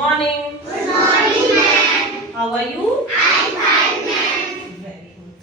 morning. Good morning, ma'am. How are you? I'm fine, ma'am. Very good.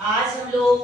आज हम लोग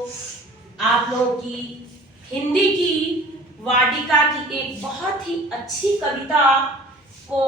आप लोगों की हिंदी की वाटिका की एक बहुत ही अच्छी कविता को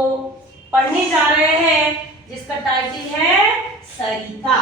पढ़ने जा रहे हैं, जिसका टाइटल है सरिता।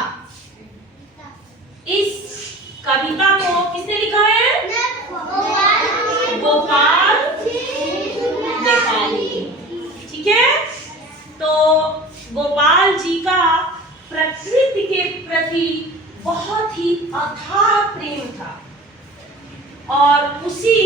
इस कविता को किसने लिखा है? गोपाल नेपाली। ठीक है, तो गोपाल जी का प्रकृति के प्रति बहुत ही अथाह प्रेम था और उसी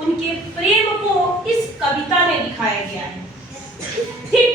उनके प्रेम को इस कविता में दिखाया गया है। ठीक,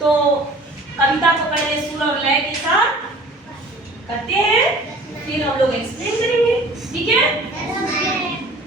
तो कविता को पहले सुर और लय के साथ करते हैं, फिर हम लोग एक्सप्लेन करेंगे। ठीक है,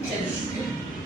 चलिए।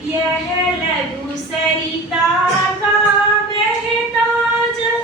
यह लघु सरिता का बहता जल,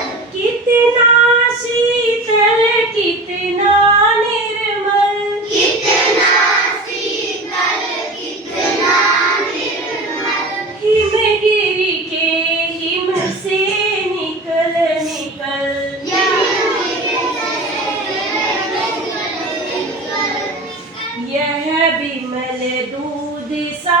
विमल दूध सा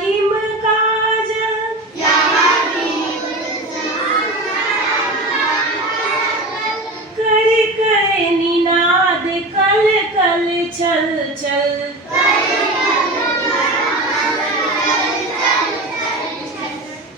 हिम का जल, कर कर निनाद कल कल छल छल,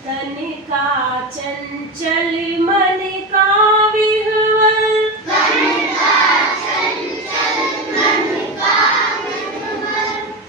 तन का चंचल मन का विह्वल,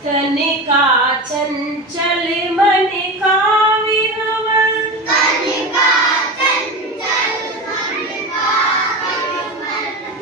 तन का चंचल मन का विह्वल,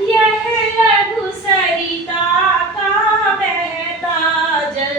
यह लघु सरिता का बहता जल,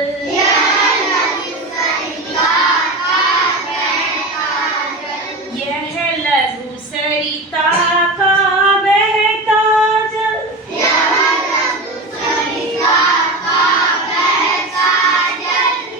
यह लघु सरिता का बहता जल,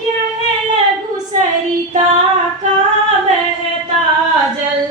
यह लघु सरिता का बहता जल,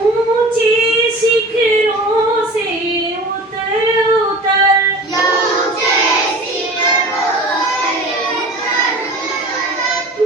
ऊंचे शिखरों से उतर उतर,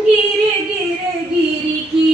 गिर गिर गिर की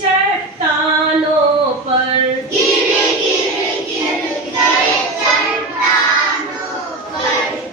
चट्टानों पर,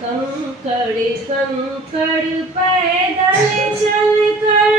कंकड़ कंकड़ पैदल चल कर,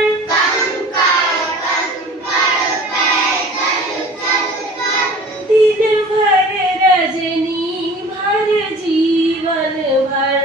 दिन भर रजनी भर जीवन भर,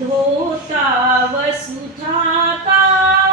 धोता वसुधा का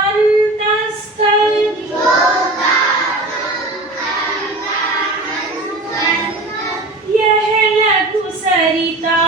अंतस्थल, यह लघु सरिता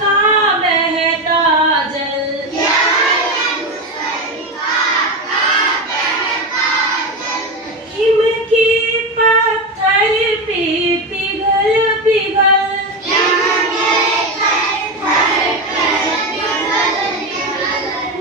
का बहता जल, हिम के पत्थर पे पिघल पिघल,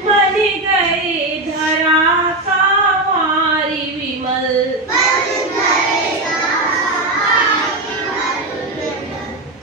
बन गए धरा का वारी विमल,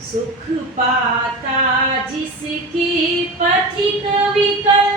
सुख पाता जिसके पथिक विकल,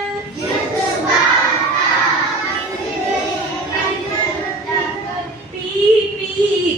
पी पी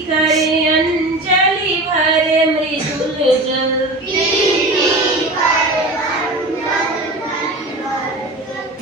कर अंजलि भर जल।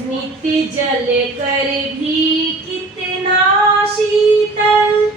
नित्य जल कर भी कितना शीतल।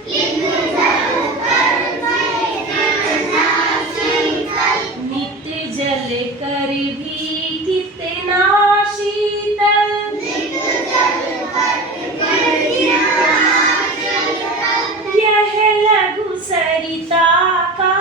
नित्य जल कर भी कितना शीतल। यह लघु सरिता का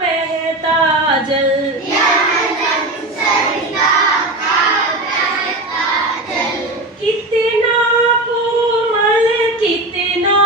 बहता जल। कितना कोमल कितना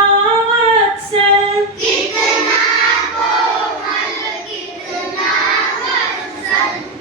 वत्सल।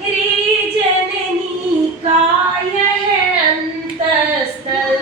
रे जननी का यह अंतस्थल।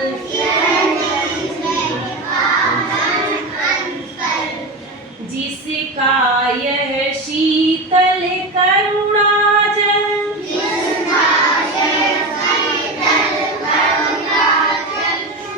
जिसका यह शीतल करुणा जल।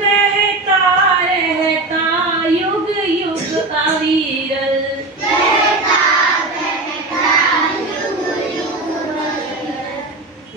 बहता रहता युग युग अविरल।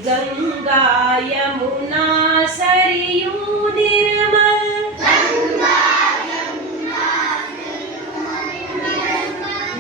गंगा यमुना सरयू निर्मल।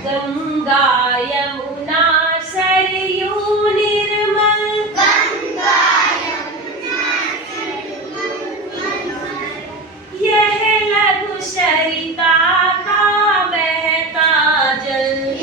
गंगा यमुना सरयू निर्मल। यह लघु सरिता का बहता जल।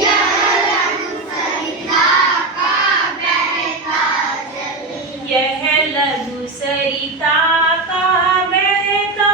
यह लघु सरिता का बहता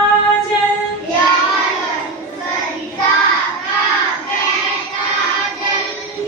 जल।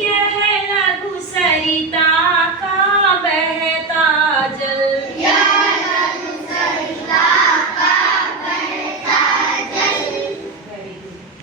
यह लघु सरिता